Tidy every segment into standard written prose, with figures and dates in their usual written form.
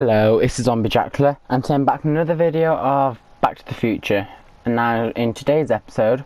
Hello, this is Zombie Dracula, and today I'm back with another video of Back to the Future. And now, in today's episode,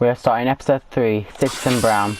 we're starting episode 3, Citizen Brown.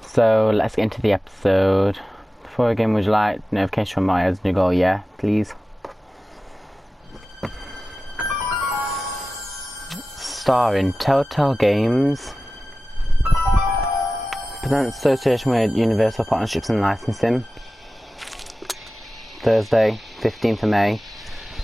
So, let's get into the episode. Before we begin, would you like notification from my eyes? And you go, yeah, please. Starring Telltale Games. Presents association with Universal Partnerships and Licensing. Thursday, 15th of May,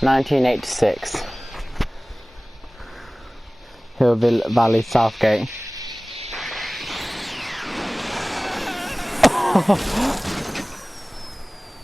1986. Hillville Valley, Southgate.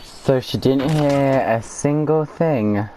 So she didn't hear a single thing.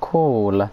Cool.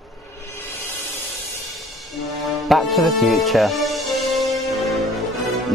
Back to the Future.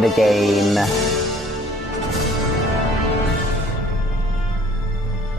The game.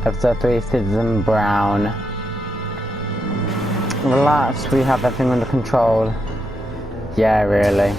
Episode 3, Citizen Brown. Relax, we have everything under control. Yeah, really.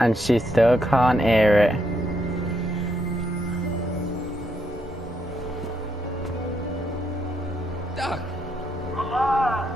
And she still can't hear it. Doc! Relax!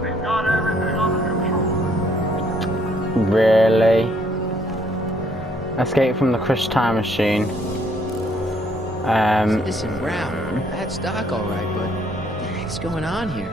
We've got everything under control. Really? Escape from the crushed time machine. Citizen Brown. That's Doc, alright, but what the heck's going on here?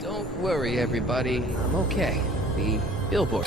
Don't worry, everybody. I'm okay. The billboard.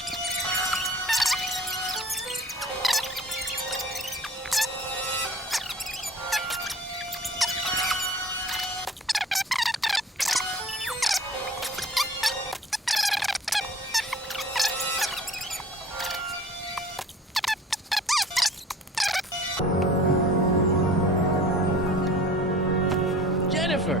Jennifer!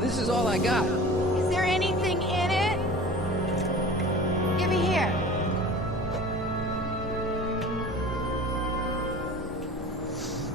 This is all I got. Is there anything in it? Give me here.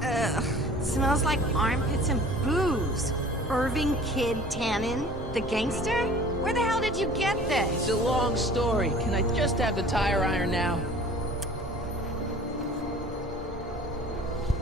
Ugh, smells like armpits and booze. Irving Kid Tannen, the gangster? Where the hell did you get this? It's a long story. Can I just have the tire iron now?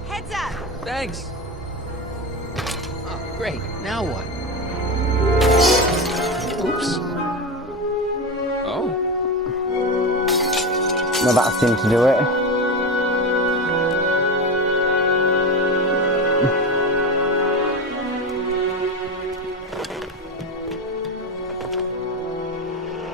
Heads up! Thanks. Oh, great. Now what? Oops. Oh. Well, that seemed to do it.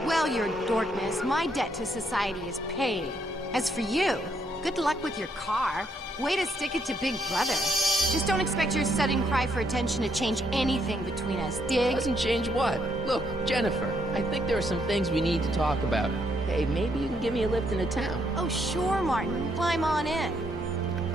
Well, your dorkness, my debt to society is paid. As for you, good luck with your car. Way to stick it to Big Brother. Just don't expect your sudden cry for attention to change anything between us, dig? Doesn't change what? Look, Jennifer, I think there are some things we need to talk about. Hey, maybe you can give me a lift into town. Oh, sure, Martin. Climb on in.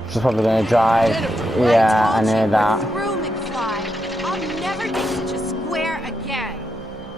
She's probably gonna drive. Jennifer, Yeah, I told knew you that. we're through, McFly. I'll never take such a square again.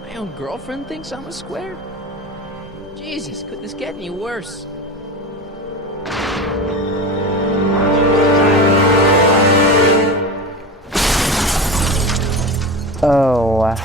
My own girlfriend thinks I'm a square? Jesus, could this get any worse? Oh.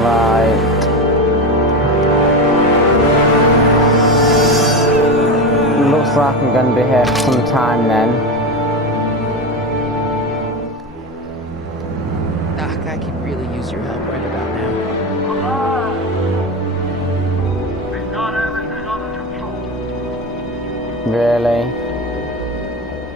Right. Looks like I'm gonna be here for some time then. Doc, I could really use your help right about now. Relax! We've got everything under control. Really?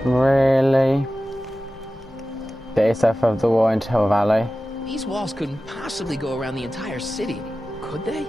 Really? Get yourself out of the war into Hill Valley. These walls couldn't possibly go around the entire city. Could they?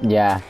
Yeah.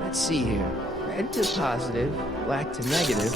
Let's see here. Red to positive, black to negative.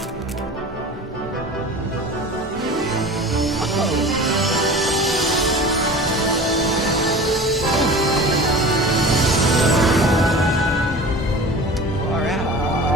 Far out.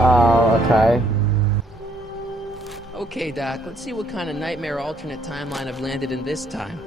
Oh, okay. Okay, Doc, let's see what kind of nightmare alternate timeline I've landed in this time.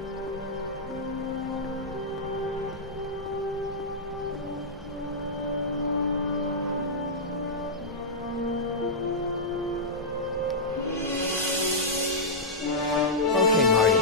Okay, Marty,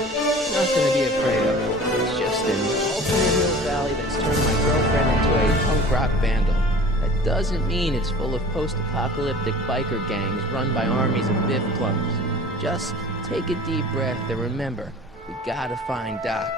nothing to be afraid of. It's just an alternate hill valley that's turned my girlfriend into a punk rock vandal. That doesn't mean it's full of post-apocalyptic biker gangs run by armies of Biff clones. Just take a deep breath and remember, we gotta find Doc.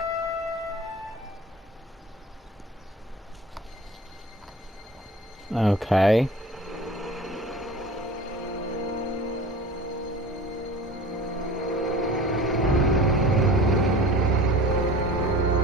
Okay.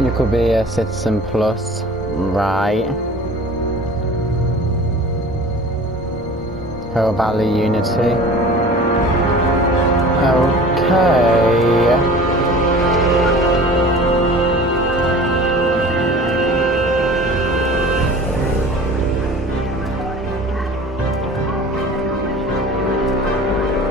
You could be a Citizen Plus, right? Hill Valley Unity. Okay.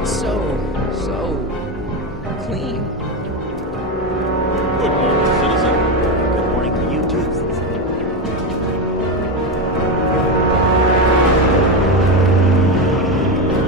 It's so clean. Good morning, citizen. Good morning to you, too.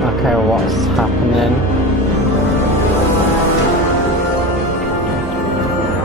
Okay, what's happening?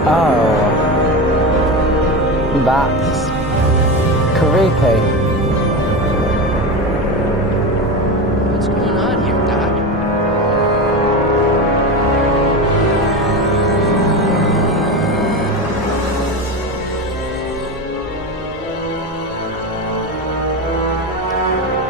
Oh. That's creepy. What's going on here, Doc?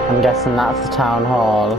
I'm guessing that's the town hall.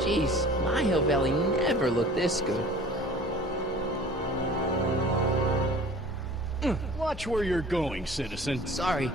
Jeez, my Hill Valley never looked this good. Watch where you're going, citizen. Sorry.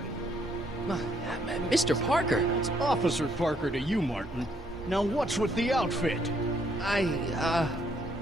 Mr. Parker, It's Officer Parker to you, Martin. Now what's with the outfit?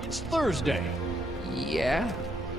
It's Thursday. Yeah?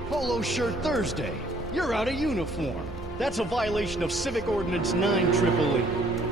Polo shirt Thursday. You're out of uniform. That's a violation of Civic Ordinance 9EEE.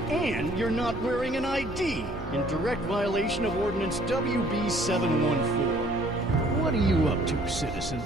And you're not wearing an ID, in direct violation of Ordinance WB 714. What are you up to, citizen?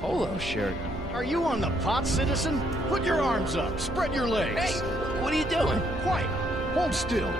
Polo shirt. Are you on the pot, citizen? Put your arms up, spread your legs. Hey, what are you doing? Quiet! Hold still.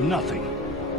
Nothing.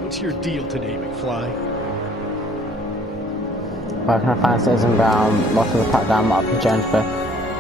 What's your deal today, McFly? Where can I find Citizen Brown? What are the pat down? What up Jennifer?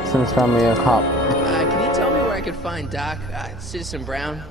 Since from me a cop. Can you tell me where I could find Doc, Citizen Brown?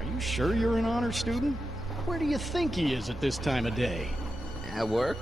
Are you sure you're an honor student? Where do you think he is at this time of day? At work?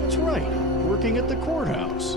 That's right, working at the courthouse.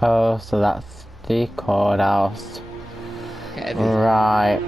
Oh, so that's the courthouse. Heavy. Right.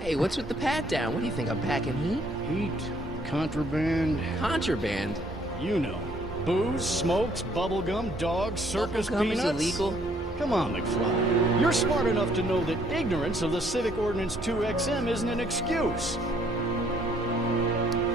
Hey, what's with the pat down? What do you think, I'm packing heat? Heat, contraband, Contraband? you know. Booze, smokes, bubblegum, dogs, circus Bubblegum is peanuts. illegal? Come on, McFly. You're smart enough to know that ignorance of the Civic Ordinance 2XM isn't an excuse.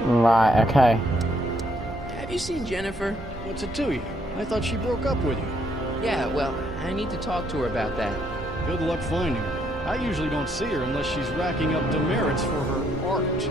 Right, okay. Have you seen Jennifer? What's it to you? I thought she broke up with you. Yeah, well, I need to talk to her about that. Good luck finding her. I usually don't see her unless she's racking up demerits for her art.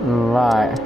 Right.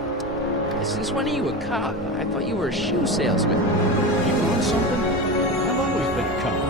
Since when are you a cop? I thought you were a shoe salesman. You want something? I've always been a cop,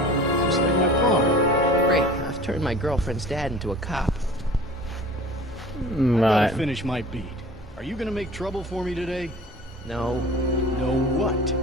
just like my father. Great, I've turned my girlfriend's dad into a cop. I Right. gotta finish my beat. Are you gonna make trouble for me today? No, No what?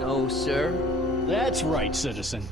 no, sir. That's right, citizen.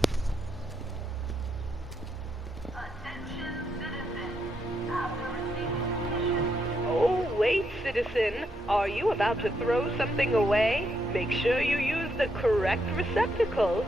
Oh, wait, citizen. Are you about to throw something away? Make sure you use the correct receptacle.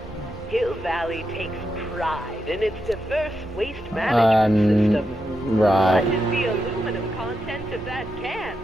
Hill Valley takes pride in its diverse waste management system. Right. What is the aluminum content of that can?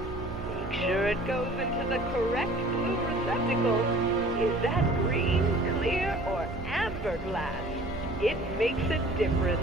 Make sure it goes into the correct blue receptacle. Is that green, clear, or amber glass? It makes a difference.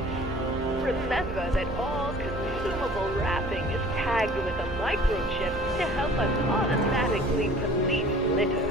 Remember that all consumable wrapping is tagged with a microchip to help us automatically police litter.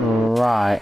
Right.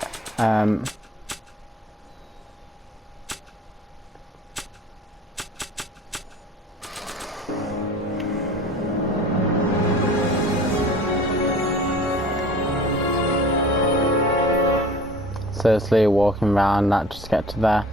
Seriously, walking around that just get to there.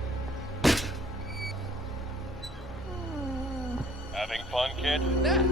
Having fun, kid? Ah,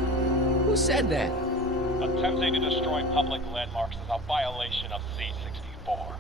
who said that? Attempting to destroy public landmarks is a violation of C-64.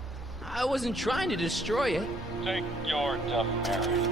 I wasn't trying to destroy it. Take your demerit.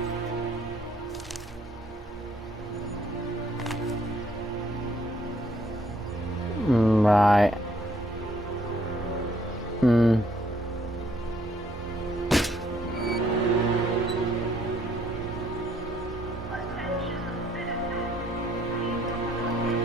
Right.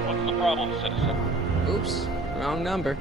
What's the problem, citizen? Oops, wrong number.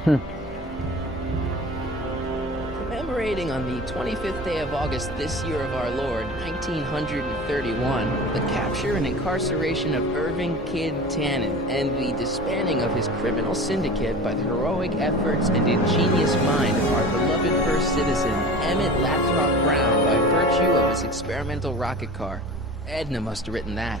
Commemorating on the 25th day of August this year of our Lord, 1931, the capture and incarceration of Irving Kid Tannen and the disbanding of his criminal syndicate by the heroic efforts and ingenious mind of our beloved first citizen, Emmett Lathrop Brown, by virtue of his experimental rocket car. Edna must have written that.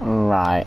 Right.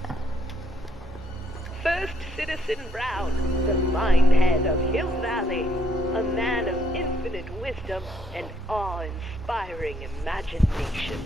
First Citizen Brown, the mind head of Hill Valley, a man of infinite wisdom and awe-inspiring imagination.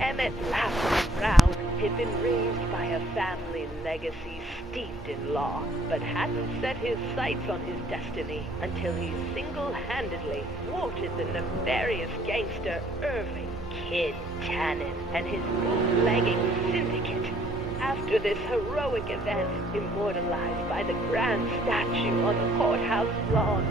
Emmett Lathrop Brown had been raised by a family legacy steeped in law, but hadn't set his sights on his destiny until he single-handedly thwarted the nefarious gangster Irving Kid Tannen and his bootlegging syndicate. After this heroic event, immortalized by the grand statue on the courthouse lawn,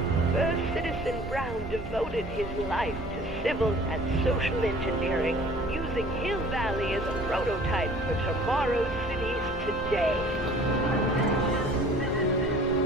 First Citizen Brown devoted his life to civil and social engineering, using Hill Valley as a prototype for tomorrow's cities today.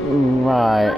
Right.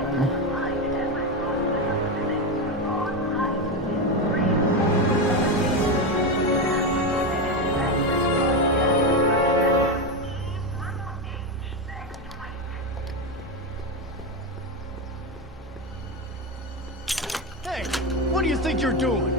Hey, what do you think you're doing?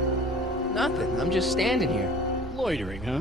Nothing, I'm just standing here. Loitering, huh?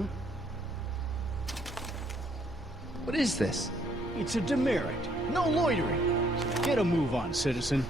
What is this? It's a demerit. No loitering. So get a move on, citizen.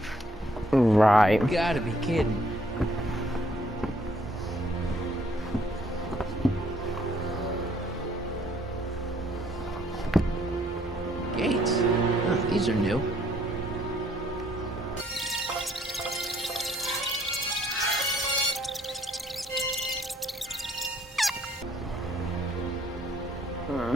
Right. You gotta be kidding. Gates. Oh, these are new.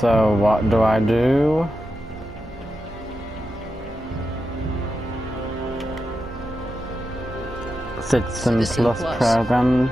So what do I do? Citizen Citizen Plus Plus. program.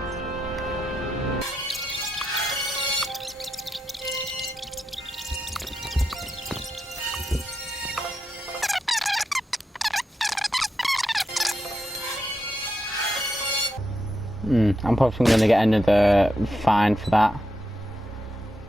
I'm probably going to get another fine for that.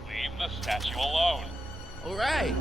Leave the statue alone. All right.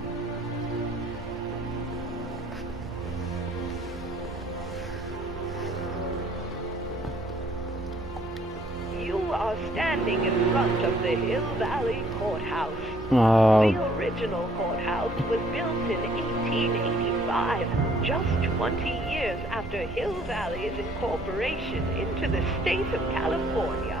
are standing in front of the Hill Valley Courthouse. Oh, The original courthouse was built in 1885, just 20 years after Hill Valley's incorporation into the state of California.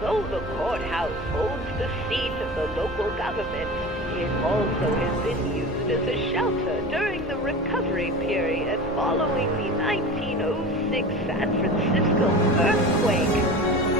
Though the courthouse holds the seat of the local government, it also has been used as a shelter during the recovery period following the 1906 San Francisco earthquake.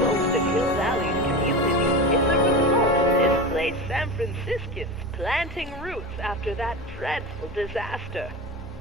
Most of Hill Valley's community is a result of displaced San Franciscans planting roots after that dreadful disaster.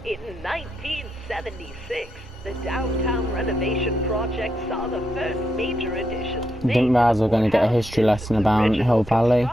In 1976, the downtown renovation project saw the first major additions. didn't realize we were going to get a history lesson about Hill Valley.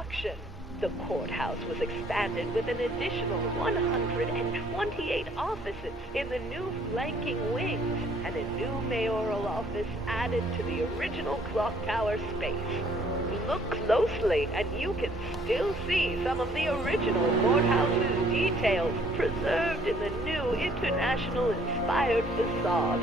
The courthouse was expanded with an additional 128 offices in the new flanking wings, and a new mayoral office added to the original clock tower space. Look closely, and you can still see some of the original courthouse's details preserved in the new international-inspired facade.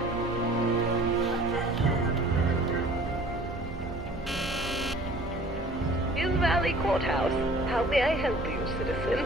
Hill Valley Courthouse. How may I help you, citizen?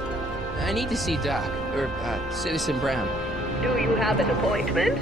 I need to see Doc, or Citizen Brown. Do you have an appointment?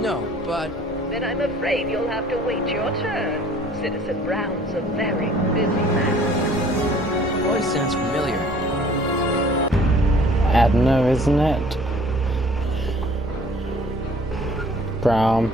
No, but Then I'm afraid you'll have to wait your turn. Citizen Brown's a very busy man. voice sounds familiar. Edna, isn't it? Brown.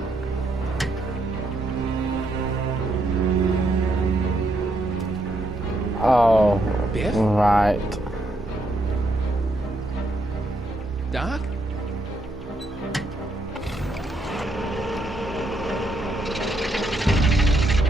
Oh, Biff? right. Doc?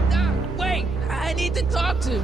Doc, wait! I need to talk to...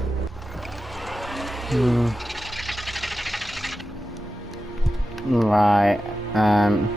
Right. I'm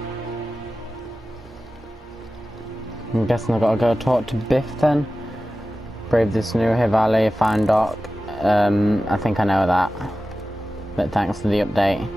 guessing I gotta go talk to Biff then. Brave this new Hill Valley, find Doc. I think I know that. But thanks for the update.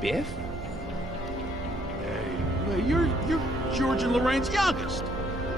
Biff? Hey, you're George and Lorraine's youngest.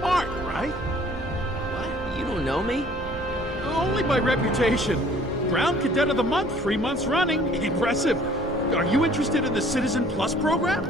Art, right? What? You don't know me? Only by reputation. Brown Cadet of the Month, 3 months running. Impressive. Are you interested in the Citizen Plus program?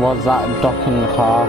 Was that Doc in the car?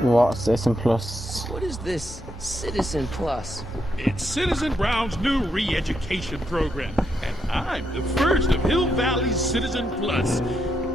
What's Citizen Plus? What is this Citizen Plus? It's Citizen Brown's new re-education program, and I'm the first of Hill Valley's Citizen Plus.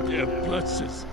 Pluses.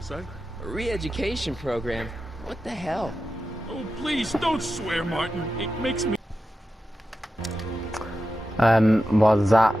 Sorry? A re-education program? What the hell? Oh, please, don't swear, Martin. It makes me... Was that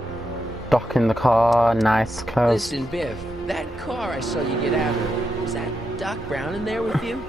Doc in the car? Nice clothes. Listen, Biff, that car I saw you get out of, was that Doc Brown in there with you?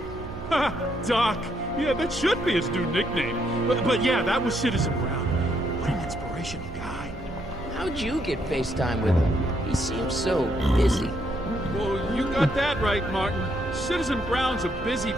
Ha! Doc! Yeah, that should be his new nickname. But yeah, that was Citizen Brown. What an inspirational guy. How'd you get FaceTime with him? He seems so busy. Well, you got that right, Martin. Citizen Brown's a busy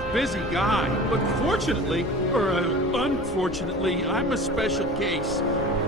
guy. But fortunately, or unfortunately, I'm a special case.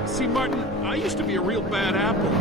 See, Martin, I used to be a real bad apple.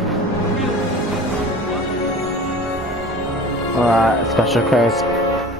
Alright, special case.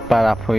Bad apple,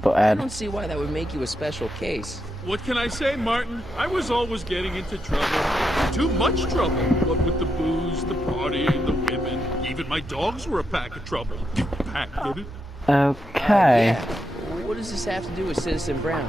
but I Ed. don't see why that would make you a special case. What can I say, Martin? I was always getting into trouble. Too much trouble. What with the booze, the partying, the women. Even my dogs were a pack of trouble. Pack, did it? Okay. Yeah. What does this have to do with Citizen Brown?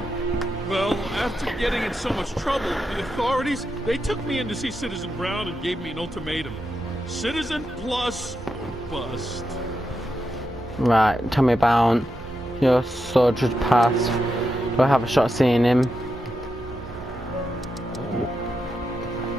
Well, after getting in so much trouble, the authorities, they took me in to see Citizen Brown and gave me an ultimatum. Citizen Plus or bust. Right, tell me about your soldier's past. Do I have a shot at seeing him?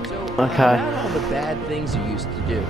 So, Okay. about all the bad things you used to do.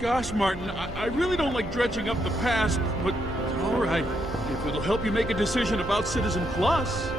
Gosh, Martin, I really don't like dredging up the past, but all right, if it'll help you make a decision about Citizen Plus.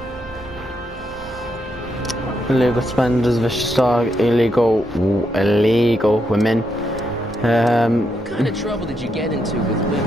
Illegal spenders, vicious dog, illegal women. What kind of trouble did you get into with women?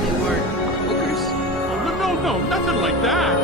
They weren't hookers? Oh, no, nothing like that.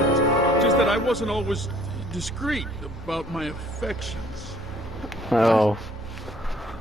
It's just that I wasn't always discreet about my affections. Oh.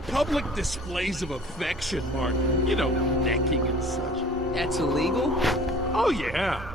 Public displays of affection, Martin. You know, necking and such. That's illegal? Oh, yeah.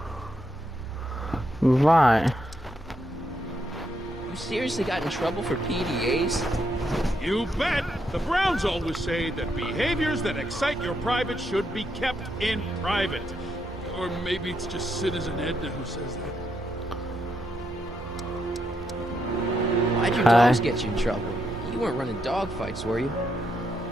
Right. You seriously got in trouble for PDAs? You bet. The Browns always say that behaviors that excite your private should be kept in private. Or maybe it's just Citizen Edna who says that. Why'd your dogs get you in trouble? You weren't running dog fights, were you?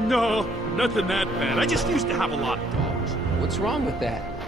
No, nothing that bad. I just used to have a lot of dogs. What's wrong with that?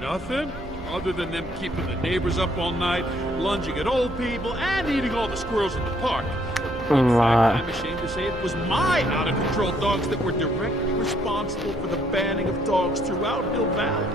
Nothing? Other than them keeping the neighbors up all night, lunging at old people, and eating all the squirrels in the park. In fact, I'm ashamed to say it was my out-of-control dogs that were directly responsible for the banning of dogs throughout Hill Valley.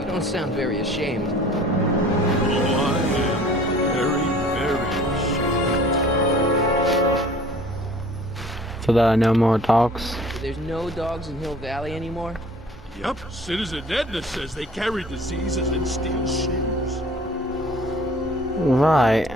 You don't sound very ashamed. Oh, I am very, very ashamed. So there are no more dogs. There's no dogs in Hill Valley anymore? Yep, Citizen Edna says they carry diseases and steal shoes. Right.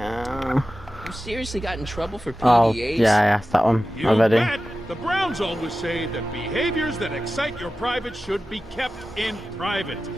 You seriously got in trouble for PDAs? Oh, yeah, I asked that one You already. bet. The Browns always say that behaviors that excite your private should be kept in private.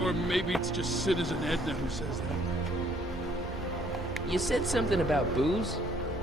Or maybe it's just Citizen Edna who says that. You said something about booze?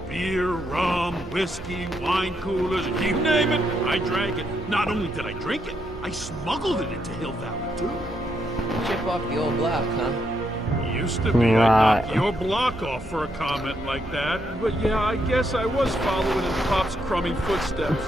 Beer, rum, whiskey, wine coolers, you name it, I drank it. Not only did I drink it, I smuggled it into Hill Valley, too. Chip off the old block, huh? Used to be I'd knock your block off for a comment like that, but yeah, I guess I was following in Pop's crummy footsteps.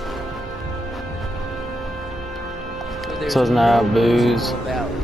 So there's no booze. Hill Valley.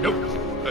Nope.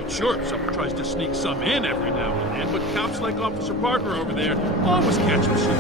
Sure, someone tries to sneak some in every now and then, but cops like Officer Parker over there always catch them sooner.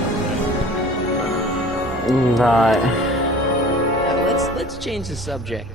Right. Let's change the subject.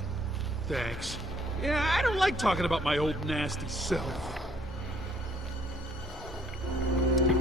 Thanks. Yeah, I don't like talking about my old nasty self.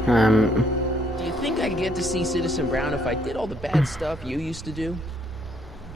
Do you think I could get to see Citizen Brown if I did all the bad stuff you used to do?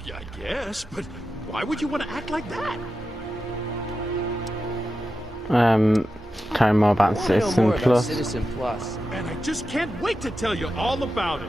Yeah, I guess, but why would you want to act like that? Tell me more about Citizen Plus. Citizen Plus. And I just can't wait to tell you all about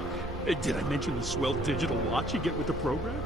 it. Did I mention the swell digital watch you get with the program?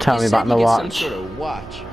Tell me about the watch. Some sort of watch.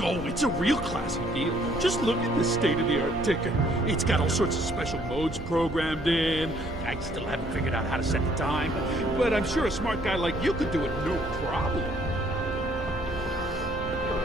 Oh, it's a real classy deal. Just look at this state-of-the-art ticket. It's got all sorts of special modes programmed in. I still haven't figured out how to set the time, but I'm sure a smart guy like you could do it no problem.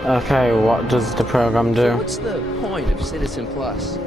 Okay, what does the program do? So what's the point of Citizen Plus?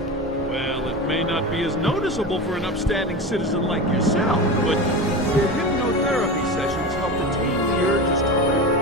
Well, it may not be as noticeable for an upstanding citizen like yourself, but the hypnotherapy sessions help to tame the urges to murder.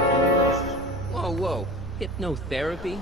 Whoa. Hypnotherapy?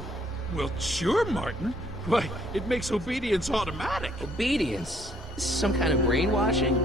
Well, sure, Martin. Why, it makes obedience automatic. Obedience? This is some kind of brainwashing?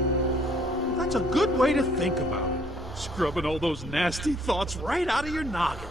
That's a good way to think about it. Scrubbing all those nasty thoughts right out of your noggin.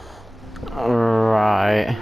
Right.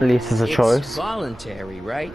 At least there's a choice. It's voluntary, right?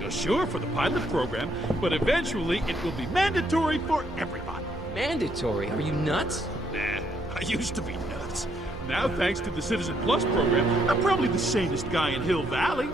Well, sure, for the pilot program, but eventually it will be mandatory for everybody. Mandatory? Are you nuts? Nah, I used to be nuts. Now, thanks to the Citizen Plus program, I'm probably the sanest guy in Hill Valley.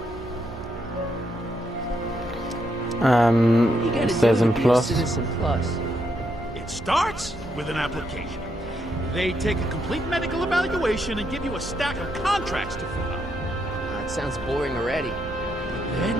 Citizen Plus. Citizen Plus. It starts with an application. They take a complete medical evaluation and give you a stack of contracts to fill out. That sounds boring already. Then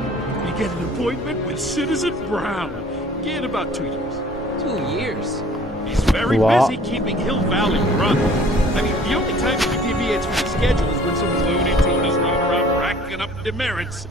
you get an appointment with Citizen Brown. In about 2 years. 2 years? He's very What? busy keeping Hill Valley running. I mean, the only time he deviates from the schedule is when some Looney Tune is running around racking up demerits.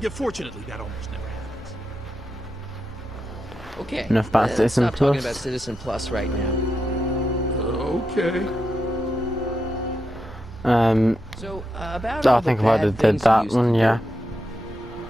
Yeah, fortunately, that almost never happens. Okay. Enough about let's Citizen stop talking Plus. about Citizen Plus right now. Okay. So, about I all the think I bad already did things you that used to one, do. yeah.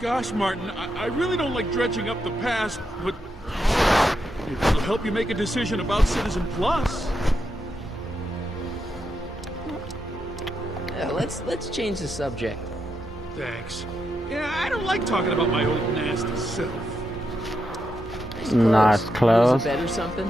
Gosh, Martin, I really don't like dredging up the past, but it'll help you make a decision about Citizen Plus. Yeah, let's change the subject. Thanks. Yeah, I don't like talking about my old nasty self. Nice Use clothes. a bed or something?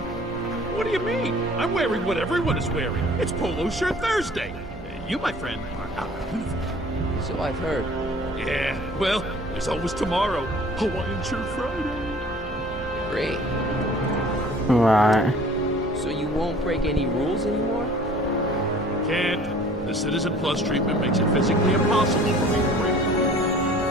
What do you mean? I'm wearing what everyone is wearing. It's Polo Shirt Thursday. You, my friend, are out of uniform. So I've heard. Yeah, well, there's always tomorrow. Hawaiian Shirt Friday. Great. Right. So you won't break any rules anymore? Can't. The Citizen Plus treatment makes it physically impossible for me to break the rule.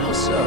How so?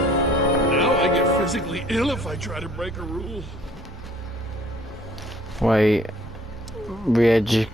Now I get physically ill if I try to break a rule. Wait. Re-education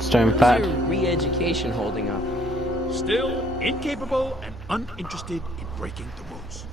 stone How's fat. your re-education holding up? Still incapable and uninterested in breaking the rules.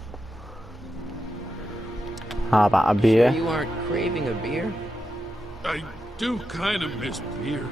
How about a Sure beer? you aren't craving a beer? I do kind of miss beer.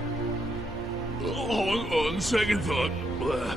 On second thought, blah.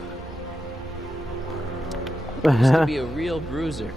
Used to be a real bruiser.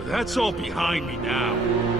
That's all behind me now.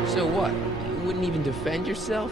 So what? You wouldn't even defend yourself?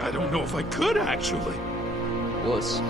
I don't know if I could actually. Wuss.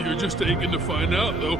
You're just aching to find out, though.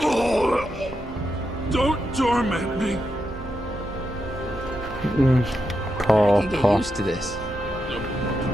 Oh. Don't torment me. I Poor, can get poor. used to this.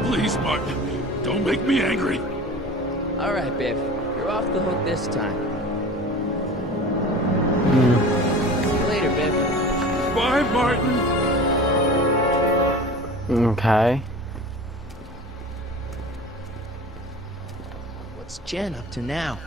Please, Martin, don't make me angry. All right, Biff. You're off the hook this time. See you later, Biff. Bye, Martin. Okay. What's Jen up to now?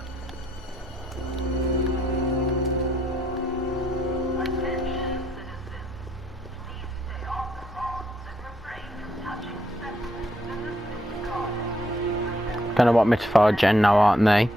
Gonna want me to follow Jen now, aren't they?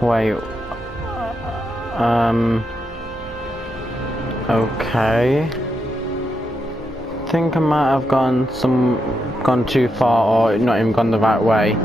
Wait. Okay. Think I might have gone too far, or not even gone the right way.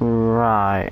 Right.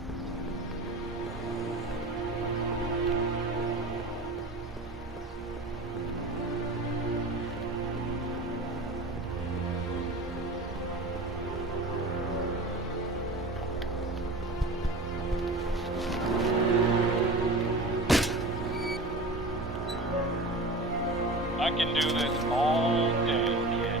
I can do this all day, kid.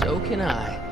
So can I.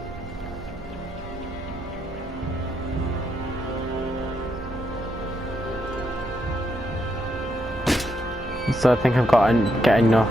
So I think I've got to get enough,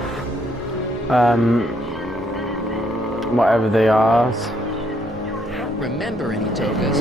whatever they are. I don't remember any togas.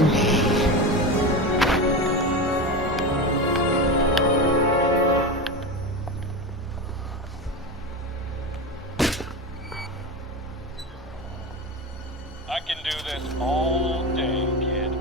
I can do this all day, kid.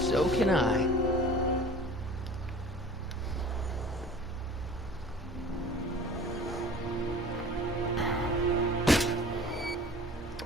So can I.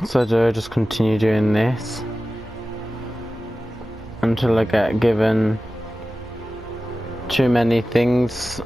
So do I just continue doing this until I get given too many things?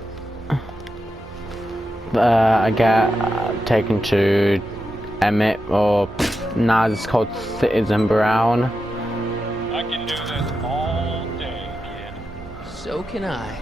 I get taken to Emmett, or now it's called Citizen Brown. I can do this all day, kid. So can I.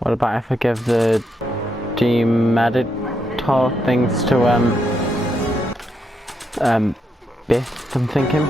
What about if I give the demeditor things to Biff, I'm thinking?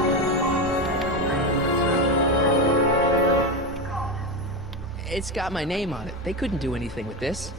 It's got my name on it. They couldn't do anything with this.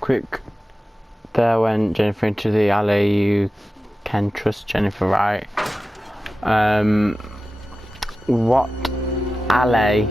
Quick. There went Jennifer into the alley. You can trust Jennifer, right? What alley?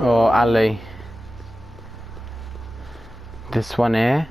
or alley. This one here.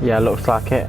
Yeah, looks like it.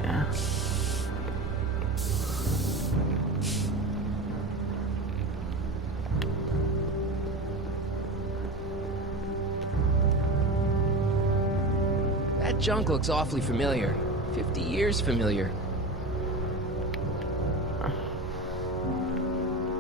That junk looks awfully familiar. 50 years familiar.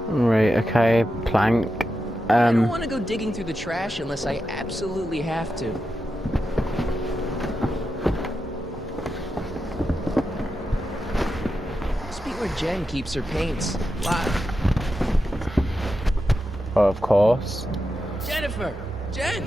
Right, okay, plank. I don't want to go digging through the trash unless I absolutely have to. Must be where Jen keeps her paints. Of course. Jennifer! Jen!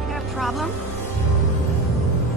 You got a problem?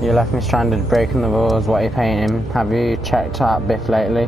You left me stranded, breaking the rules. What are you painting? Have you checked out Biff lately?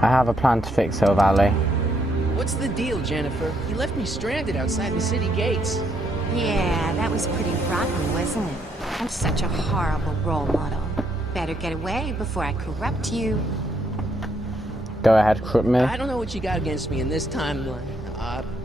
I have a plan to fix Hill Valley. What's the deal, Jennifer? You left me stranded outside the city gates. Yeah, that was pretty rotten, wasn't it? I'm such a horrible role model. Better get away before I corrupt you. Go ahead, corrupt me. I don't know what you got against me in this timeline,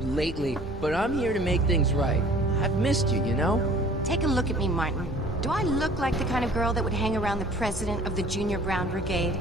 lately, but I'm here to make things right. I've missed you, you know? Take a look at me, Martin. Do I look like the kind of girl that would hang around the president of the Junior Brown Brigade?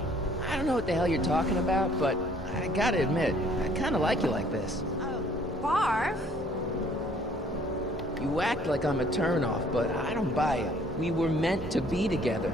I don't know what the hell you're talking about, but I gotta admit, I kinda like you like this. Barf? You act like I'm a turnoff, but I don't buy it. We were meant to be together.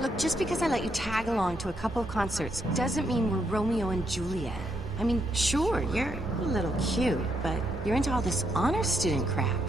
Look, just because I let you tag along to a couple of concerts doesn't mean we're Romeo and Juliet. I mean, sure, you're a little cute, but you're into all this honor student crap.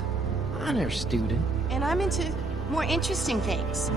Honor student? And I'm into more interesting things.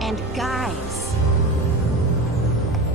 And guys.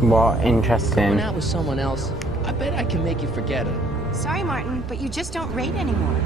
What interesting. Going out with someone else, I bet I can make you forget it. Sorry, Martin, but you just don't rate anymore.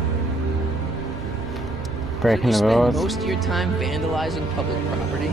Breaking You the spend rules. most of your time vandalizing public property.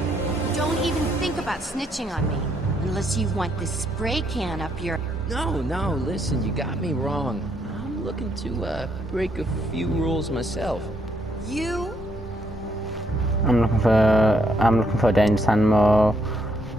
Don't even think about snitching on me. Unless you want this spray can up your... No, listen, you got me wrong. I'm looking to, break a few rules myself. You? I'm looking for a dangerous animal.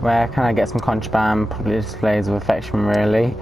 Where can I get some contraband? Public displays of affection, really.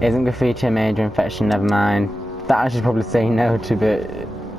Isn't graffiti a major infection? Never mind. That I should probably say no to, but...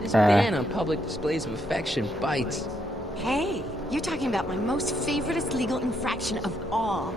This ban on public displays of affection bites. Hey, you're talking about my most favoriteest legal infraction of all.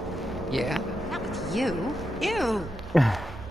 Yeah? Not with you. Ew.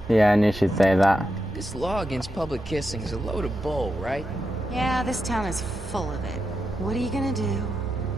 Yeah, I knew she'd say that. This law against public kissing is a load of bull, right? Yeah, this town is full of it. What are you gonna do?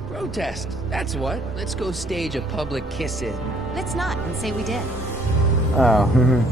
Protest, that's what. Let's go stage a public kiss-in. Let's not and say we did. Oh,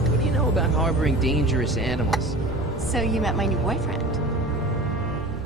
What do you know about harboring dangerous animals? So you met my new boyfriend.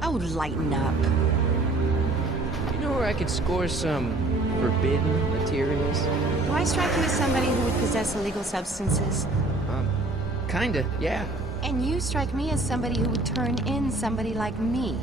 Oh, lighten up. Do you know where I could score some forbidden materials? Do I strike you as somebody who would possess illegal substances? Kinda, yeah. And you strike me as somebody who would turn in somebody like me.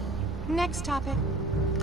Next topic.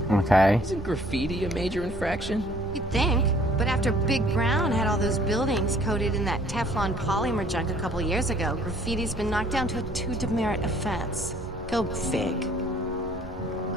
okay. Isn't graffiti a major infraction? You'd think, but after Big Brown had all those buildings coated in that Teflon polymer junk a couple years ago, graffiti's been knocked down to a 2 demerit offense. Go fig.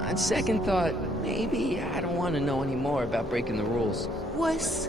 On second thought, maybe I don't want to know any more about breaking the rules. Wuss.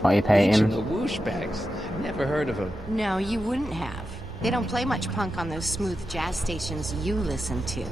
What are you painting? The whoosh bags. I've never heard of them. No, you wouldn't have. They don't play much punk on those smooth jazz stations you listen to.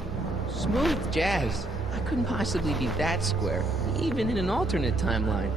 Smooth jazz. I couldn't possibly be that square, even in an alternate timeline.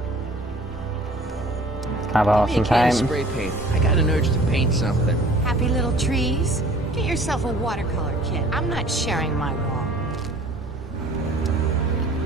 Have Give me awesome a can of time. spray paint. I got an urge to paint something. Happy little trees? Get yourself a watercolor kit. I'm not sharing my wall.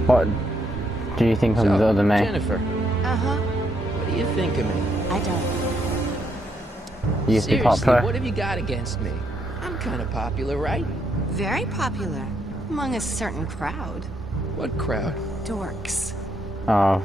What do you think of the other me? Jennifer, Uh-huh. what do you think of me? I don't. You used to be Seriously, popular. what have you got against me? I'm kind of popular, right? Very popular. Among a certain crowd. What crowd? Dorks. Oh,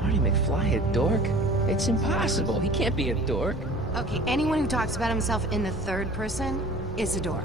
Marty McFly a dork? It's impossible. He can't be a dork. Okay, anyone who talks about himself in the third person is a dork.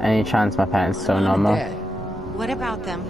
any chance my parents are so Mom and normal? Dad, What about them?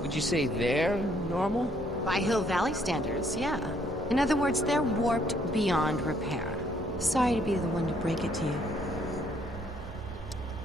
would you say they're normal? By Hill Valley standards, yeah. In other words, they're warped beyond repair. Sorry to be the one to break it to you.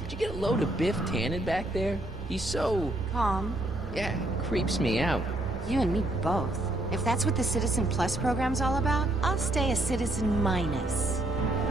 Did you get a load of Biff Tannen back there? He's so... Calm. yeah, creeps me out. You and me both. If that's what the Citizen Plus program's all about, I'll stay a Citizen Minus.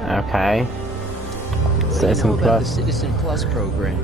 Okay. What do you know Citizen about the Plus. Citizen Plus program?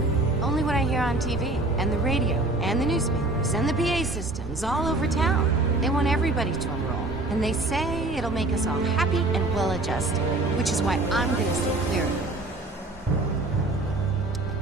Only what I hear on TV, and the radio, and the newspapers, and the PA systems all over town. They want everybody to enroll, and they say it'll make us all happy and well-adjusted, which is why I'm gonna stay clear of it.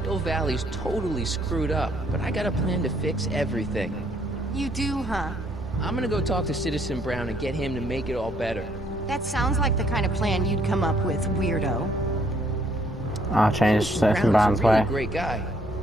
Hill Valley's totally screwed up, but I got a plan to fix everything. You do, huh? I'm gonna go talk to Citizen Brown and get him to make it all better. That sounds like the kind of plan you'd come up with, weirdo. I'll change Citizen Brown's a really way. great guy.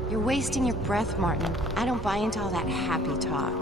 You're wasting your breath, Martin. I don't buy into all that happy talk.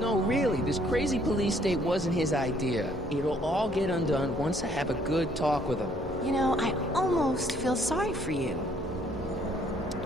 No, really, this crazy police state wasn't his idea. It'll all get undone once I have a good talk with him. You know, I almost feel sorry for you.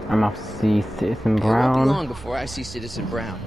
I'm off to see Citizen It won't be Brown. long before I see Citizen Brown.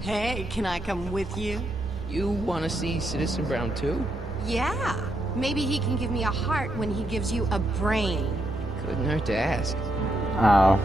Hey, can I come with you? You wanna see Citizen Brown too? Yeah. Maybe he can give me a heart when he gives you a brain. Couldn't hurt to ask. Oh.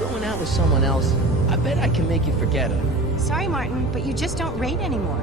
Going out with someone else, I bet I can make you forget her. Sorry, Martin, but you just don't rate anymore.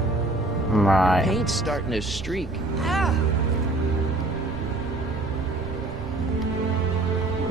Right. Paint's starting to streak. Ah.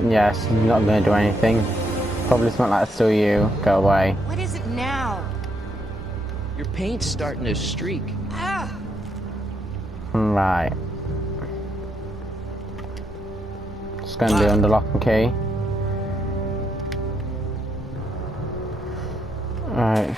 Yes, he's not gonna do anything. Probably something like still you. Go away. What is it now? Your paint's starting to streak. Ah. Right. Just gonna do under lock and key. Right.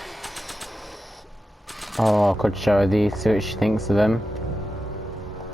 Oh, I could show her these, see what she thinks of them.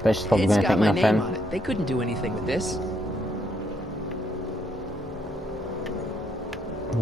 But she's probably It's gonna got think my name nothing. on it. They couldn't do anything with this.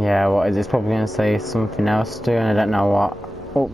Yeah, what is it? It's probably gonna say something else too, and I don't know what. Oh.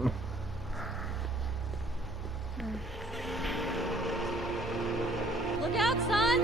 Look out, son!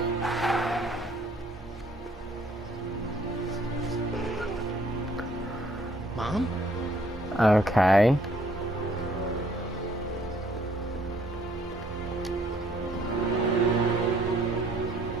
Mom? Okay.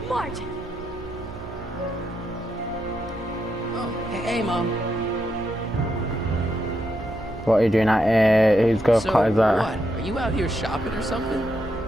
Martin! Oh, hey, Mom. What are you doing out here? Whose golf So, cart is that? what? Are you out here shopping or something?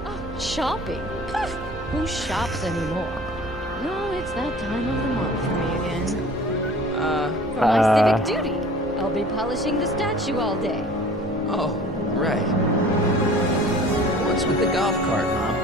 Oh, shopping? Pff, who shops anymore? No, it's that time of the month for me again. For my civic duty. I'll be polishing the statue all day. Oh, right. What's with the golf cart, Mom?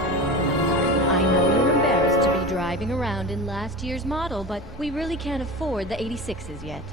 I know you're embarrassed to be driving around in last year's model, but we really can't afford the 86s yet.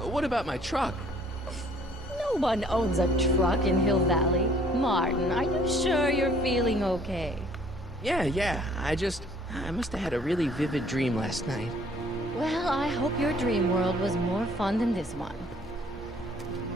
What about my truck? No one owns a truck in Hill Valley. Martin, are you sure you're feeling okay? Yeah. I must have had a really vivid dream last night. Well, I hope your dream world was more fun than this one.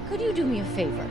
Could you do me a favor?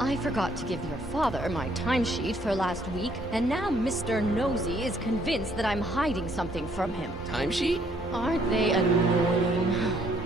I forgot to give your father my timesheet for last week, and now Mr. Nosy is convinced that I'm hiding something from him. Timesheet? Aren't they annoying?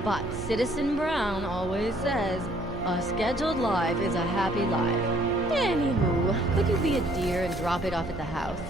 But Citizen Brown always says, a scheduled life is a happy life. Anywho, could you be a dear and drop it off at the house?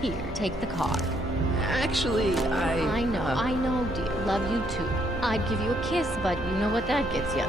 Here, take the car. Actually, I know, dear. Love you too. I'd give you a kiss, but you know what that gets you.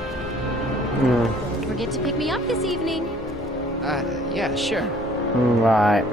Don't forget to pick me up this evening. Yeah, sure. Right.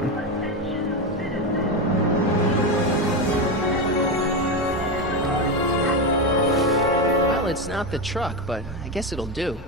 Well, it's not the truck, but I guess it'll do.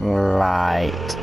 Right.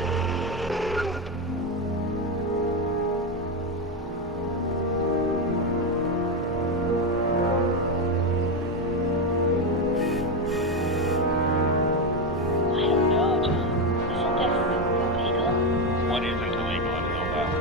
What isn't illegal in Hill Valley?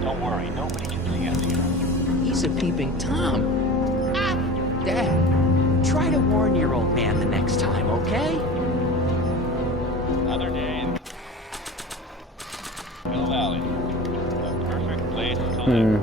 Don't worry, nobody can see us here. He's a peeping Tom. Dad. Try to warn your old man the next time, okay? Another day in Hill Valley. The perfect place to live.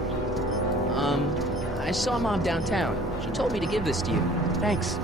I saw Mom downtown. She told me to give this to you. Thanks.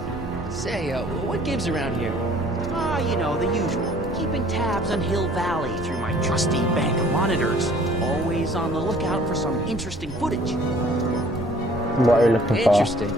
Say, what gives around here? Ah, you know, the usual. Keeping tabs on Hill Valley through my trusty bank of monitors. Always on the lookout for some interesting footage. What are you looking for? Interesting.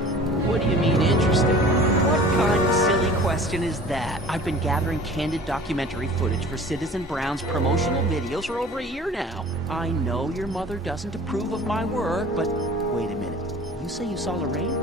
What do you mean interesting? What kind of silly question is that? I've been gathering candid documentary footage for Citizen Brown's promotional videos for over a year now. I know your mother doesn't approve of my work, but wait a minute. You say you saw Lorraine?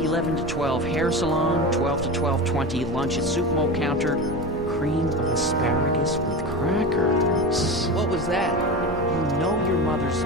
11 to 12 hair salon, 12 to 12:20 lunch at soup mo counter, cream of asparagus with crackers. What was that? You know your mother's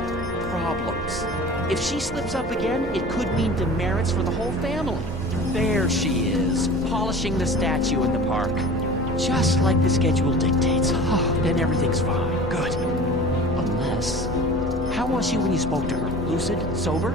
problems. If she slips up again, it could mean demerits for the whole family. There she is, polishing the statue in the park. Just like the schedule dictates. Oh, then everything's fine. Good. Unless... How was she when you spoke to her? Lucid? Sober?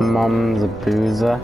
Mom's a boozer.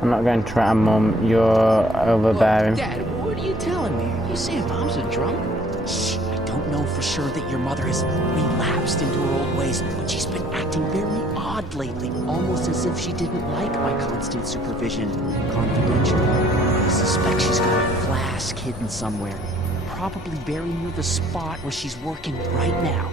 I'm not going to try, Mum. You're overbearing. Dad, what are you telling me? Are you saying Mom's a drunk? Shh, I don't know for sure that your mother has relapsed into her old ways, but she's been acting very odd lately, almost as if she didn't like my constant supervision. Confidential. I suspect she's got a flask hidden somewhere, probably buried near the spot where she's working right now.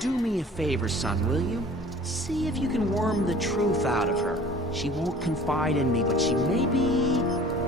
Do me a favor, son, will you? See if you can worm the truth out of her. She won't confide in me, but she may be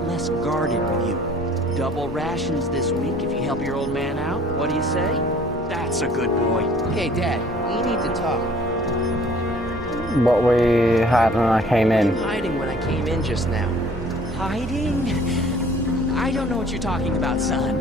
less guarded with you. Double rations this week if you help your old man out. What do you say? That's a good boy. Hey, Dad, we need to talk. What we had when I came in. I'm hiding when I came in just now. Hiding? I don't know what you're talking about, son.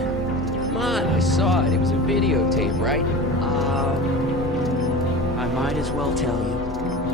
Come on, I saw it. It was a videotape, right? I might as well tell you.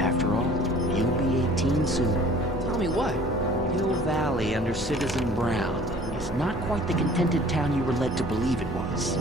After all, you'll be 18 soon. Tell me what? Hill Valley under Citizen Brown is not quite the contented town you were led to believe it was.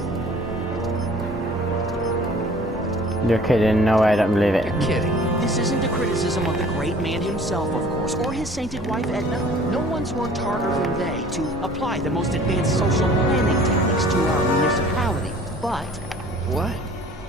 You're kidding. No way, I don't believe it. You're kidding. This isn't a criticism of the great man himself, of course, or his sainted wife, Edna. No one's worked harder than they to apply the most advanced social planning techniques to our municipality. But... What?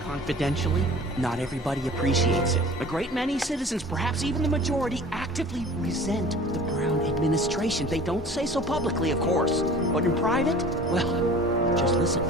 Confidentially, not everybody appreciates it. A great many citizens, perhaps even the majority, actively resent the Brown administration. They don't say so publicly, of course. But in private, well, just listen.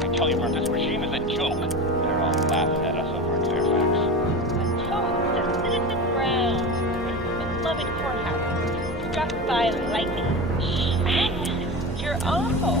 I tell you, Murph, this regime is a joke. They're all laughing at us over in Fairfax. So, Citizen Brown, the beloved courthouse, struck by lightning. Agnes, you're awful.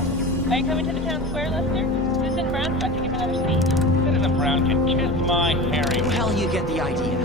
Are you coming to the town square, Lester? Citizen Brown's about to give another speech. Citizen Brown can kiss my hairy. Well, you get the idea.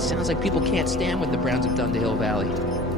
Sounds like people can't stand what the Browns have done to Hill Valley.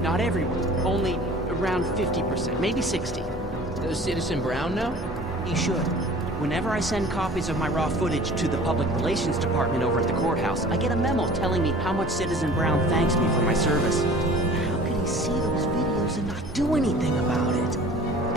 Not everyone. Only around 50%, maybe 60. Does Citizen Brown know? He should. Whenever I send copies of my raw footage to the Public Relations Department over at the courthouse, I get a memo telling me how much Citizen Brown thanks me for my service. How could he see those videos and not do anything about it?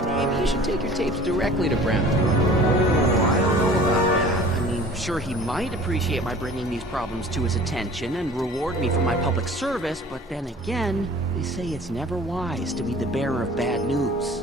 Maybe you should take your tapes directly to Brown. Oh, I don't know about that. I mean, sure, he might appreciate my bringing these problems to his attention and reward me for my public service, but then again, they say it's never wise to be the bearer of bad news.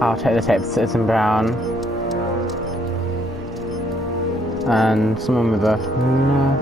I'll take the tape to Citizen Brown. And someone with a... No.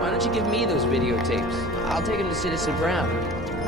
Why don't you give me those videotapes? I'll take them to Citizen Brown.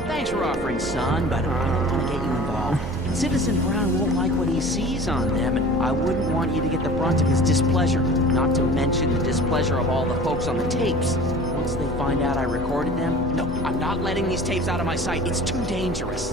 Thanks for offering, son, but I don't want to get you involved. Citizen Brown won't like what he sees on them, and I wouldn't want you to get the brunt of his displeasure, not to mention the displeasure of all the folks on the tapes. Once they find out I recorded them, no, I'm not letting these tapes out of my sight. It's too dangerous.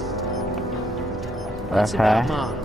What's about Mom?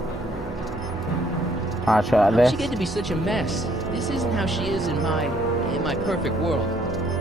I'll try How'd this. she get to be such a mess? This isn't how she is in my perfect world.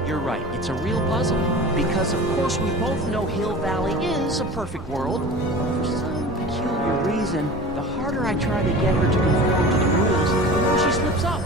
You're right, it's a real puzzle. Because of course we both know Hill Valley is a perfect world. For some peculiar reason, the harder I try to get her to conform to the rules, the more she slips up.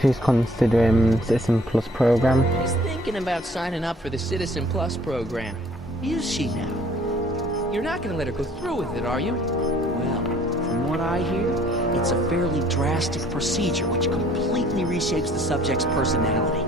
She's considering Citizen Plus program. She's thinking about signing up for the Citizen Plus program. Is she now? You're not gonna let her go through with it, are you? Well, from what I hear, it's a fairly drastic procedure which completely reshapes the subject's personality.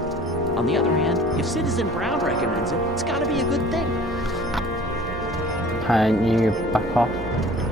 On the other hand, if Citizen Brown recommends it, it's gotta be a good thing. Can you back off?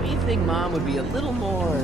Do you think Mom would be a little more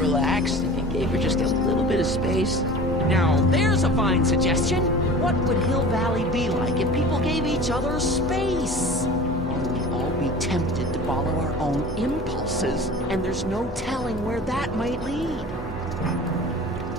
relaxed if you gave her just a little bit of space? Now, there's a fine suggestion. What would Hill Valley be like if people gave each other space? We'd all be tempted to follow our own impulses, and there's no telling where that might lead.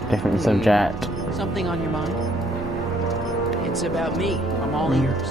Different subject. Something on your mind? It's about me. I'm all ears.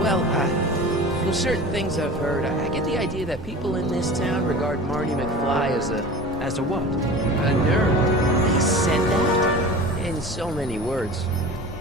Well, from certain things I've heard, I get the idea that people in this town regard Marty McFly as a what? A nerd. They said that? In so many words.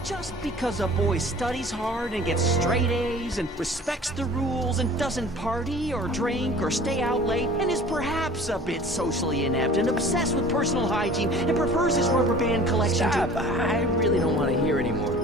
Just because a boy studies hard and gets straight A's and respects the rules and doesn't party or drink or stay out late and is perhaps a bit socially inept and obsessed with personal hygiene and prefers his rubber band collection Stop. I really don't want to hear anymore.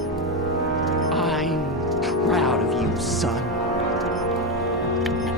I'm proud of you, son.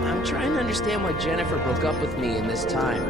I'm trying to understand why Jennifer broke up with me in this time.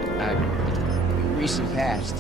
Recent past.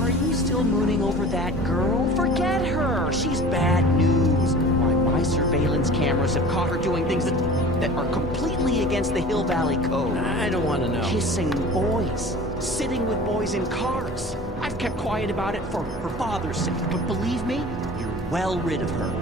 Are you still mooning over that girl? Forget her. She's bad news. Why, my surveillance cameras have caught her doing things that are completely against the Hill Valley Code. I don't want to know. Kissing boys. Sitting with boys in cars. I've kept quiet about it for her father's sake, but believe me, you're well rid of her.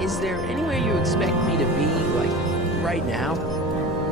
Is there anywhere you expect me to be, like, right now?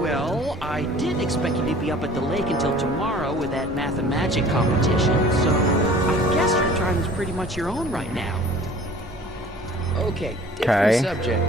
Well, I did expect you to be up at the lake until tomorrow with that math-and-magic competition, so I guess your time is pretty much your own right now. Okay, different subject.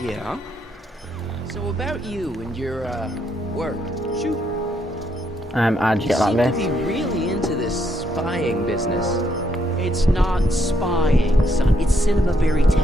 Yeah? So about you and your, work. Shoot. How'd you get like You this? seem to be really into this spying business. It's not spying, son. It's cinema verite.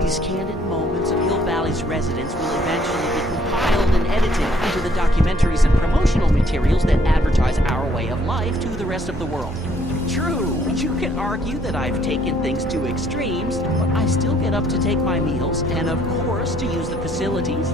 These candid moments of Hill Valley's residents will eventually be compiled and edited into the documentaries and promotional materials that advertise our way of life to the rest of the world. True, you can argue that I've taken things to extremes, but I still get up to take my meals and, of course, to use the facilities.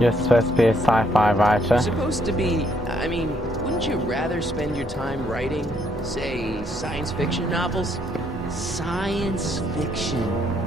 You're supposed to be a sci-fi writer. You're supposed to be, I mean, wouldn't you rather spend your time writing, say, science fiction novels? Science fiction.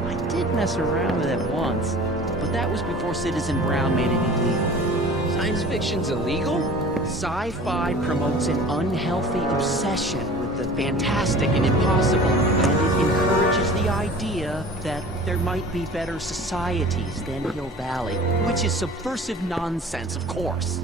I did mess around with that once, but that was before Citizen Brown made it illegal. Science fiction's illegal? Sci-fi promotes an unhealthy obsession with the fantastic and impossible, and it encourages the idea that there might be better societies than Hill Valley, which is subversive nonsense, of course.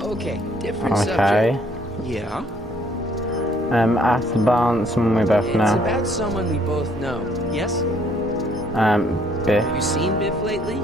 Okay, different Okay. subject. Yeah? Ask about someone we both It's know. about someone we both know. Yes? Biff. Have you seen Biff lately?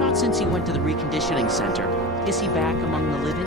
Not since he went to the reconditioning center. Is he back among the living?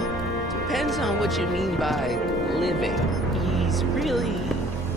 Depends on what you mean by living. He's really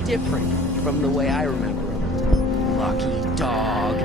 different from the way I remember him. Lucky dog.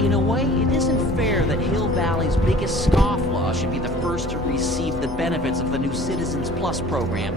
In a way, it isn't fair that Hill Valley's biggest scofflaw should be the first to receive the benefits of the new Citizens Plus program.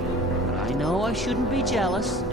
But I know I shouldn't be jealous.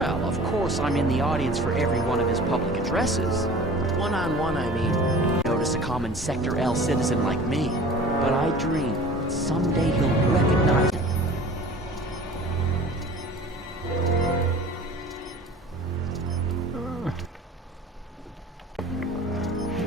Well, of course I'm in the audience for every one of his public addresses. One-on-one, I mean. Notice a common Sector L citizen like me. But I dream that someday he'll recognize it.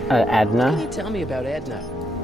Edna. What can you tell me about Edna?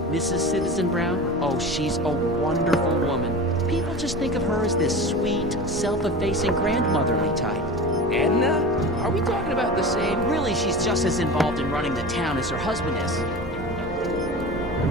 Mrs. Citizen Brown? Oh, she's a wonderful woman. People just think of her as this sweet, self-effacing grandmotherly type. Edna? Are we talking about the same? Really, she's just as involved in running the town as her husband is.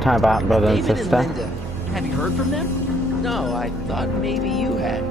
Talk about brother and David sister. and Linda. Have you heard from them? No, I thought maybe you had.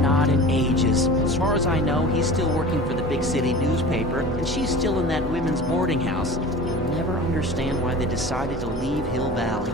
Not in ages. As far as I know, he's still working for the big city newspaper, and she's still in that women's boarding house. I'll never understand why they decided to leave Hill Valley.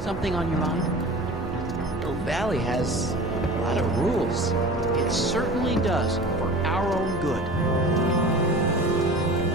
Something on your mind? Hill Valley has a lot of rules. It certainly does, for our own good.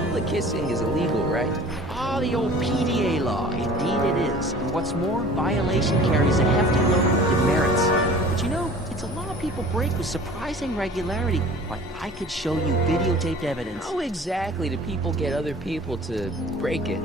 Public kissing is illegal, right? Ah, the old PDA law. Indeed it is. And what's more, violation carries a hefty load of demerits. But you know, it's a law people break with surprising regularity. Like, I could show you videotaped evidence. How exactly do people get other people to break it?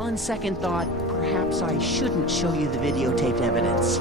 On second thought, perhaps I shouldn't show you the videotaped evidence.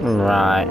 Right.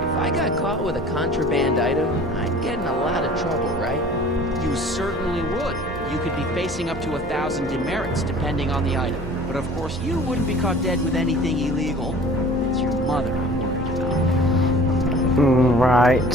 If I got caught with a contraband item, I'd get in a lot of trouble, right? You certainly would. You could be facing up to 1,000 demerits, depending on the item. But of course, you wouldn't be caught dead with anything illegal. It's your mother I'm worried about. Right.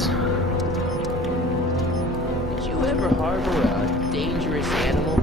Did you ever harbor a dangerous animal?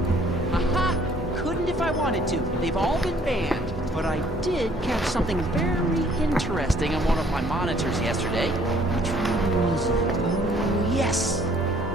Aha! Couldn't if I wanted to. They've all been banned. But I did catch something very interesting on one of my monitors yesterday. Which one was it? Oh, yes.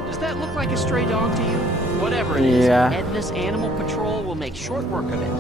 Does that look like a stray dog to you? Whatever it is, Yeah. Edna's Animal Patrol will make short work of it.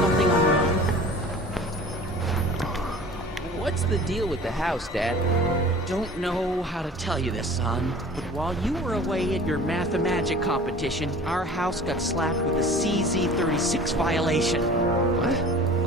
Something on your mind? What's the deal with the house, Dad? Don't know how to tell you this, son, but while you were away at your Mathemagic competition, our house got slapped with a CZ36 violation. What?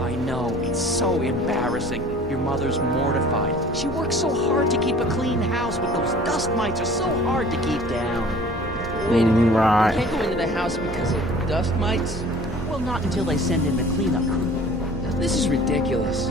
I know, it's so embarrassing. Your mother's mortified. She works so hard to keep a clean house, but those dust mites are so hard to keep down. Wait a minute. Right. You can't go into the house because of dust mites? Well, not until they send in the cleanup crew. This is ridiculous.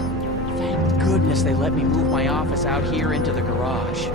Thank goodness they let me move my office out here into the garage.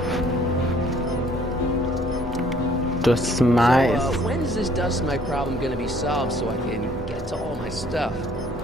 Dust mites. So, when's this dust mite problem gonna be solved so I can get to all my stuff?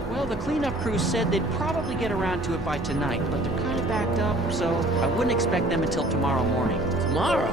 Well, the cleanup crew said they'd probably get around to it by tonight, but they're kind of backed up, so I wouldn't expect them until tomorrow morning. Tomorrow?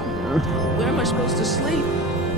Where am I supposed to sleep?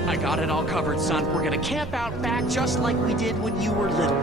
I got it all covered, son. We're gonna camp out back just like we did when you were little.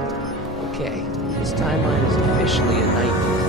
Okay, this timeline is officially a nightmare.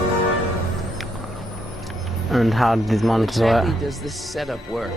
And how did these monitors Exactly work? does this setup work?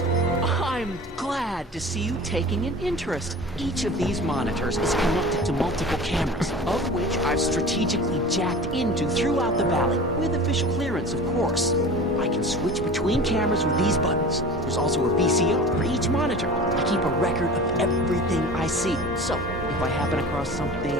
I'm glad to see you taking an interest. Each of these monitors is connected to multiple cameras, of which I've strategically jacked into throughout the valley, with official clearance, of course. I can switch between cameras with these buttons. There's also a VCR for each monitor. I keep a record of everything I see, so if I happen across something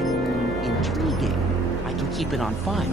intriguing, I can keep it on file.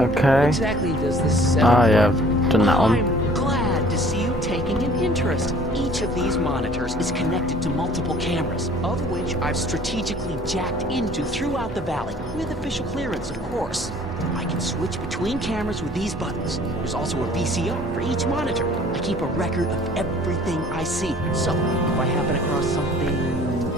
Okay. Exactly does this setup Oh yeah, work? I've done that one. I'm glad to see you taking an interest. Each of these monitors is connected to multiple cameras, of which I've strategically jacked into throughout the valley, with official clearance, of course. I can switch between cameras with these buttons. There's also a VCR for each monitor. I keep a record of everything I see, so if I happen across something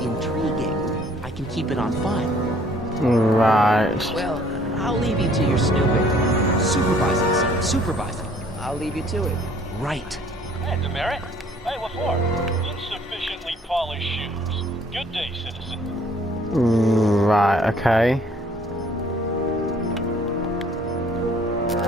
intriguing, I can keep it on file. Right. Well, I'll leave you to your snooping. Supervising, son, supervising. I'll leave you to it. Right. Hey, Demerit. Hey, what for? Insufficiently polished shoes. Good day, citizen. Right, okay.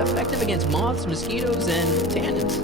Effective against moths, mosquitoes, and tannins.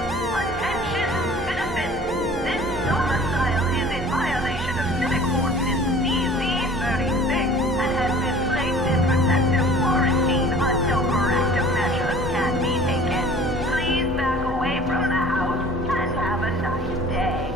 Attention, citizens! This domicile is in violation of Civic Ordinance CZ36 and has been placed in protective quarantine until corrective measures can be taken. Please back away from the house and have a nice day.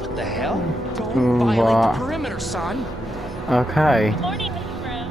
What the hell? Don't violate What? the perimeter, son. Okay. Good morning, Mrs. Brown.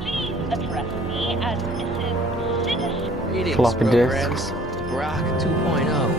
Please address me as Mrs. Citizen. Greetings, Floppy disk. programs. Brock 2.0.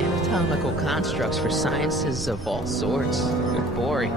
Anatomical constructs for sciences of all sorts. Boring.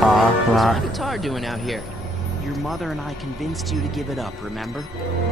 What's my Right. guitar doing out here? Your mother and I convinced you to give it up, remember?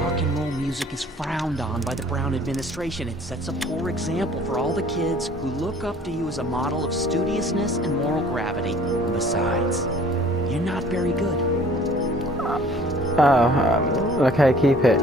Rock and roll music is frowned on by the Brown administration. It sets a poor example for all the kids who look up to you as a model of studiousness and moral gravity. And besides, you're not very good. Okay, keep it.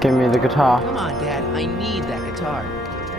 Give me the guitar. Come on, Dad. I need that guitar.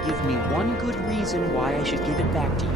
Give me one good reason why I should give it back to you.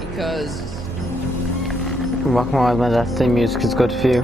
Because... Rock and roll, my destiny. Music is good for you.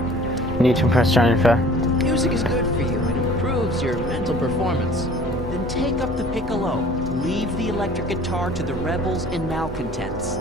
You need to impress Jennifer. music is good for you. It improves your mental performance. Then take up the piccolo. Leave the electric guitar to the rebels and malcontents.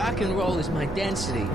Rock and roll is my destiny.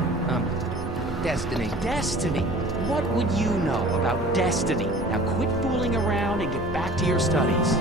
Destiny? What would you know about destiny? Now quit fooling around and get back to your studies.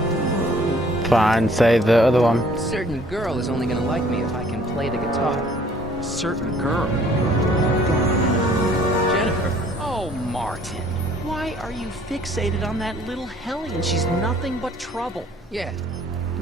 Fine, say the other one. A certain girl is only gonna like me if I can play the guitar. Certain girl. Jennifer. Oh, Martin. Why are you fixated on that little hellion? She's nothing but trouble. Yeah,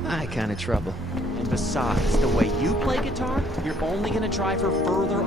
my kind of trouble. And besides, the way you play guitar, you're only gonna drive her further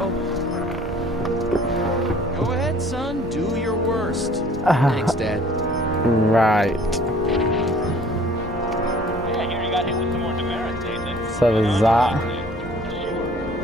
Go ahead, son. Do your worst. Thanks, Dad. Right. Yeah, I hear you got hit with some more demerits, Nathan. So there's that. Sure.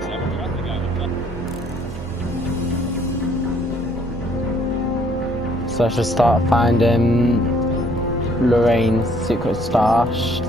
Never trust the guy with So I should start finding Lorraine's secret stash.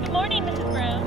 Good morning, Mrs. Brown.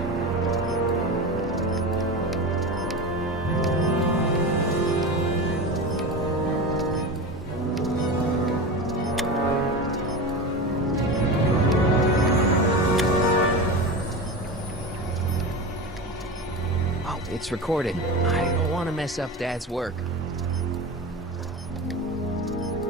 Oh, it's recording. I don't want to mess up Dad's work.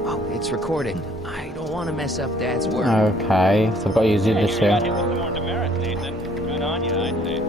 Oh, it's recording. I don't want to mess up Dad's work. Okay, so I've got to use the Hey, this you got here. hit with some more demerits, Nathan. Good on you, I'd say.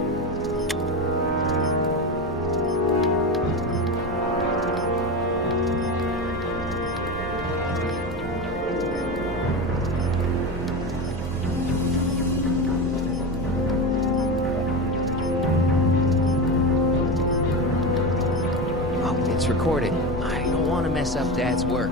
Oh, it's recording. I don't want to mess up Dad's work.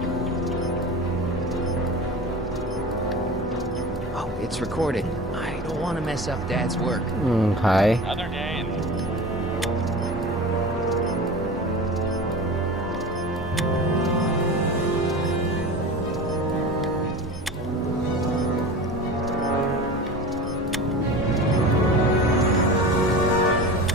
Oh, it's recording. I don't want to mess up Dad's work. Okay. Another day in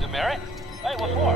demerit? Hey, what for?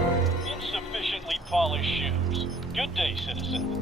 Insufficiently polished shoes. Good day, citizen.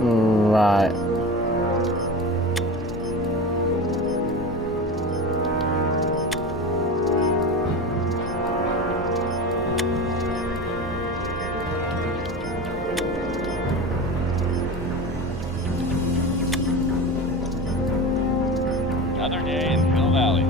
Right. Another day in Hill Valley.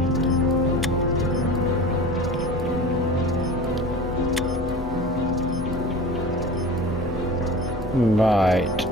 Right.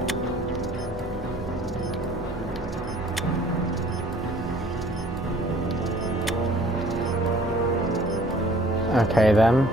Okay then.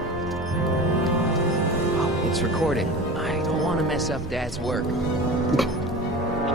Oh, it's recording. I don't want to mess up Dad's work. Good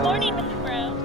morning, Mrs. Brown.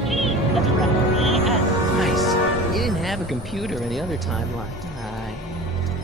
Please address me as... Nice. You didn't have a computer any other timeline.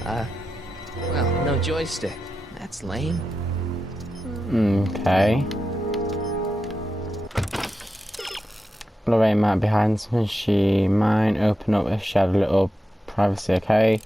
Well, no joystick. That's lame. Okay. Lorraine might be hiding something. She might open up if she had a little privacy, okay?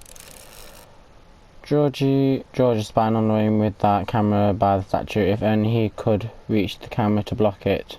George is spying on Lorraine with that camera by the statue. If only he could reach the camera to block it.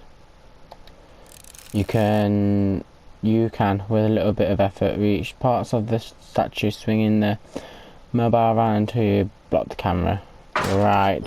You can, with a little bit of effort, reach parts of the statue, swinging the mobile around until you block the camera. Right.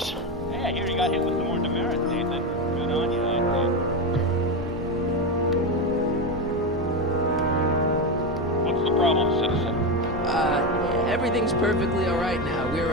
Hey, I hear you got hit with some more demerits, Nathan. Good on you, I'd say. What's the problem, citizen? Everything's perfectly all right now. We're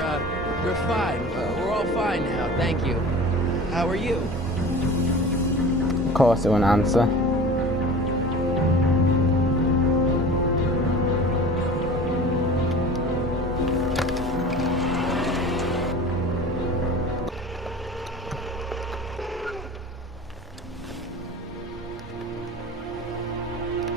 fine. We're all fine now. Thank you. How are you? Of course it won't answer.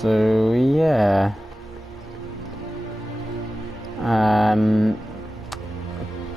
So yeah.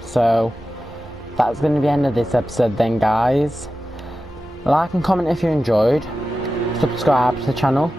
So that's going to be the end of this episode then, guys. Like and comment if you enjoyed. Subscribe to the channel.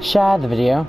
Share the video.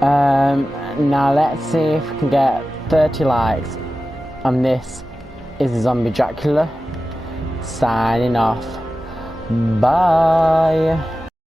Now let's see if we can get 30 likes. And this is Zombie Dracula signing off. Bye.